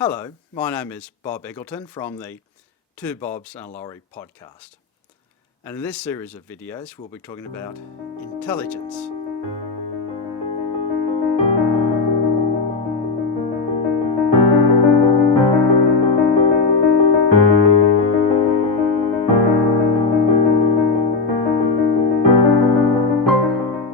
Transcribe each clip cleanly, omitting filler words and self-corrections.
Hello, my name is Bob Eggleton from the Two Bobs and a Lorry podcast. And in this series of videos, we'll be talking about intelligence.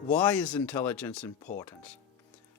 Why is intelligence important?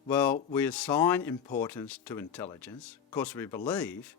Well, we assign importance to intelligence because we believe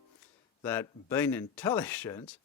that being intelligent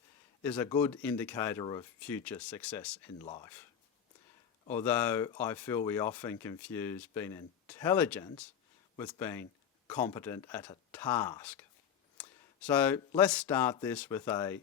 is a good indicator of future success in life. Although I feel we often confuse being intelligent with being competent at a task. So let's start this with a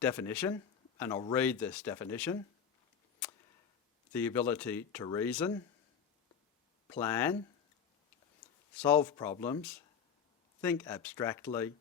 definition, and I'll read this definition. The ability to reason, plan, solve problems, think abstractly,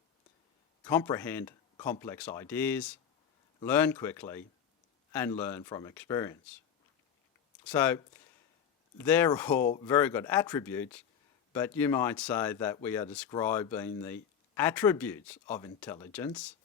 comprehend complex ideas, learn quickly, and learn from experience. So they're all very good attributes, but you might say that we are describing the attributes of intelligence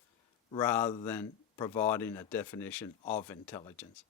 rather than providing a definition of intelligence.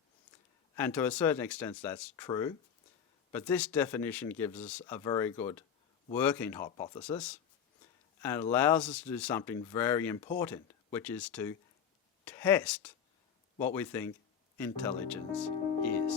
And to a certain extent that's true, but this definition gives us a very good working hypothesis and allows us to do something very important, which is to test what we think intelligence is.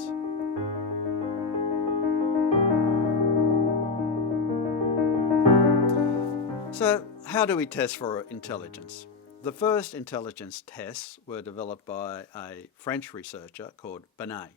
So, how do we test for intelligence? The first intelligence tests were developed by a French researcher called Binet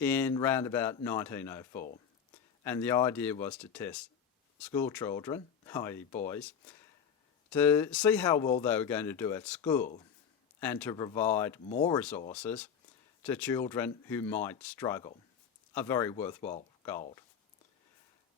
in round about 1904. And the idea was to test school children, i.e. boys, to see how well they were going to do at school and to provide more resources to children who might struggle. A very worthwhile goal.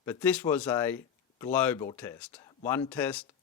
But this was a global test. One test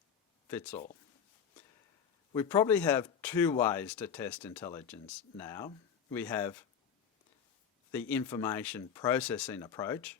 fits all. We probably have two ways to test intelligence now. We have the information processing approach,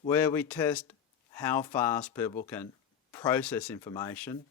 where we test how fast people can process information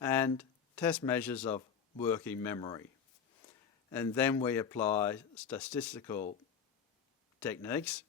and test measures of working memory. And then we apply statistical techniques,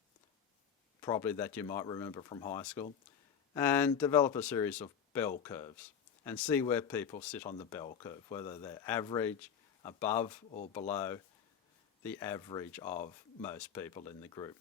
probably that you might remember from high school, and develop a series of bell curves and see where people sit on the bell curve, whether they're average, above or below the average of most people in the group.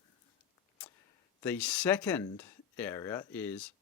The second area is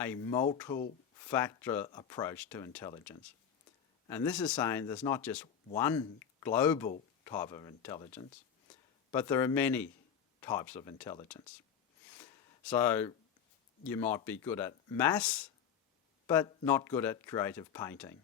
a multi-factor approach to intelligence. And this is saying there's not just one global type of intelligence, but there are many types of intelligence. So you might be good at maths, but not good at creative painting.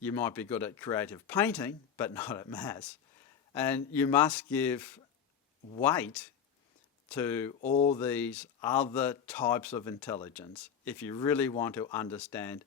You might be good at creative painting, but not at maths. And you must give weight to all these other types of intelligence if you really want to understand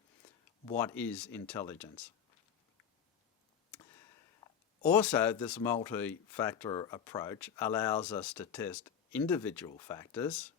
what is intelligence. Also, this multi-factor approach allows us to test individual factors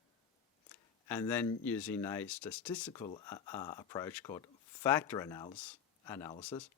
and then using a statistical approach called factor analysis,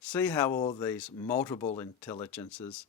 see how all these multiple intelligences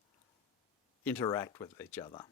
interact with each other.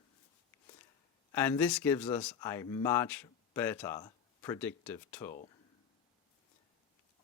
And this gives us a much better predictive tool.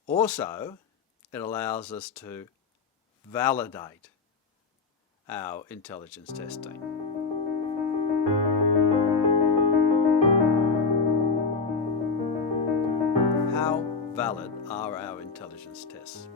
Also, it allows us to validate our intelligence testing. How valid are our intelligence tests?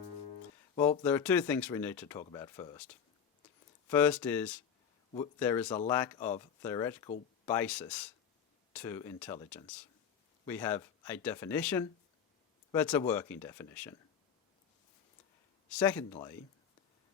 Well, there are two things we need to talk about first. First is there is a lack of theoretical basis to intelligence. We have a definition, but it's a working definition. Secondly,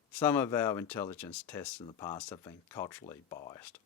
some of our intelligence tests in the past have been culturally biased.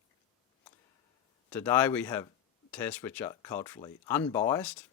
Today we have tests which are culturally unbiased,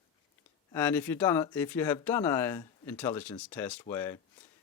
and if you have done an intelligence test where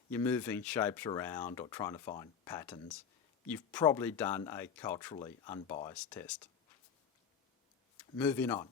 you're moving shapes around or trying to find patterns, you've probably done a culturally unbiased test. Moving on.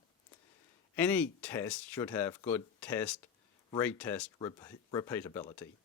any test should have good test, retest, repeatability.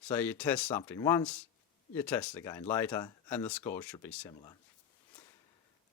So you test something once, you test it again later, and the scores should be similar.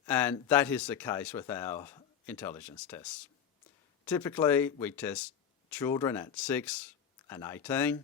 And that is the case with our intelligence tests. Typically, we test children at 6 and 18,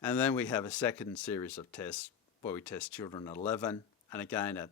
and then we have a second series of tests where we test children at 11, and again at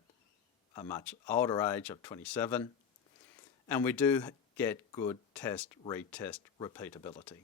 a much older age of 27, and we do get good test, retest, repeatability.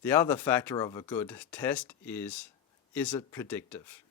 The other factor of a good test is it predictive?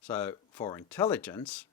So for intelligence,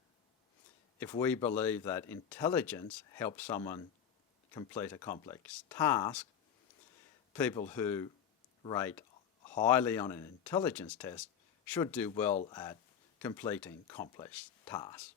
if we believe that intelligence helps someone complete a complex task, people who rate highly on an intelligence test should do well at completing complex tasks.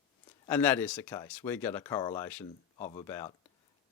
And that is the case. We get a correlation of about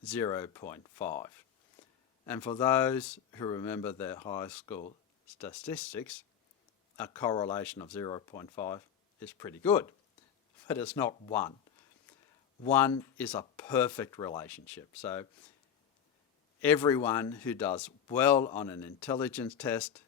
0.5. And for those who remember their high school statistics, a correlation of 0.5 is pretty good, but it's not 1. 1 is a perfect relationship. So everyone who does well on an intelligence test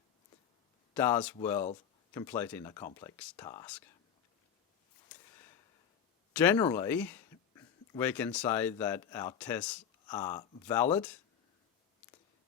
does well completing a complex task. Generally, we can say that our tests are valid,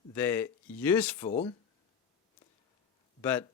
they're useful, but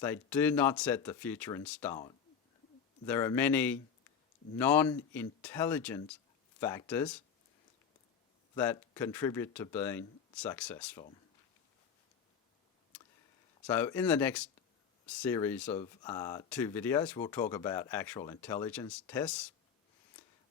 they do not set the future in stone. There are many non-intelligence factors that contribute to being successful. So in the next series of 2 videos, we'll talk about actual intelligence tests.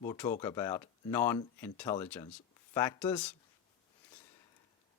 We'll talk about non-intelligence factors,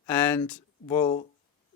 and we'll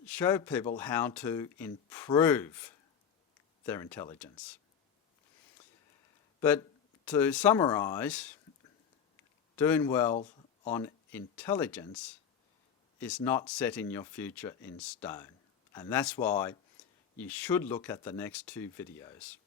show people how to improve their intelligence. But to summarise, doing well on intelligence is not setting your future in stone, and that's why you should look at the next 2 videos.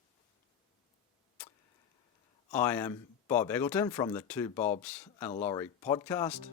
I am Bob Eggleton from the Two Bobs and a Lorry podcast,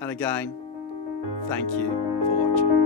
and again, thank you for watching.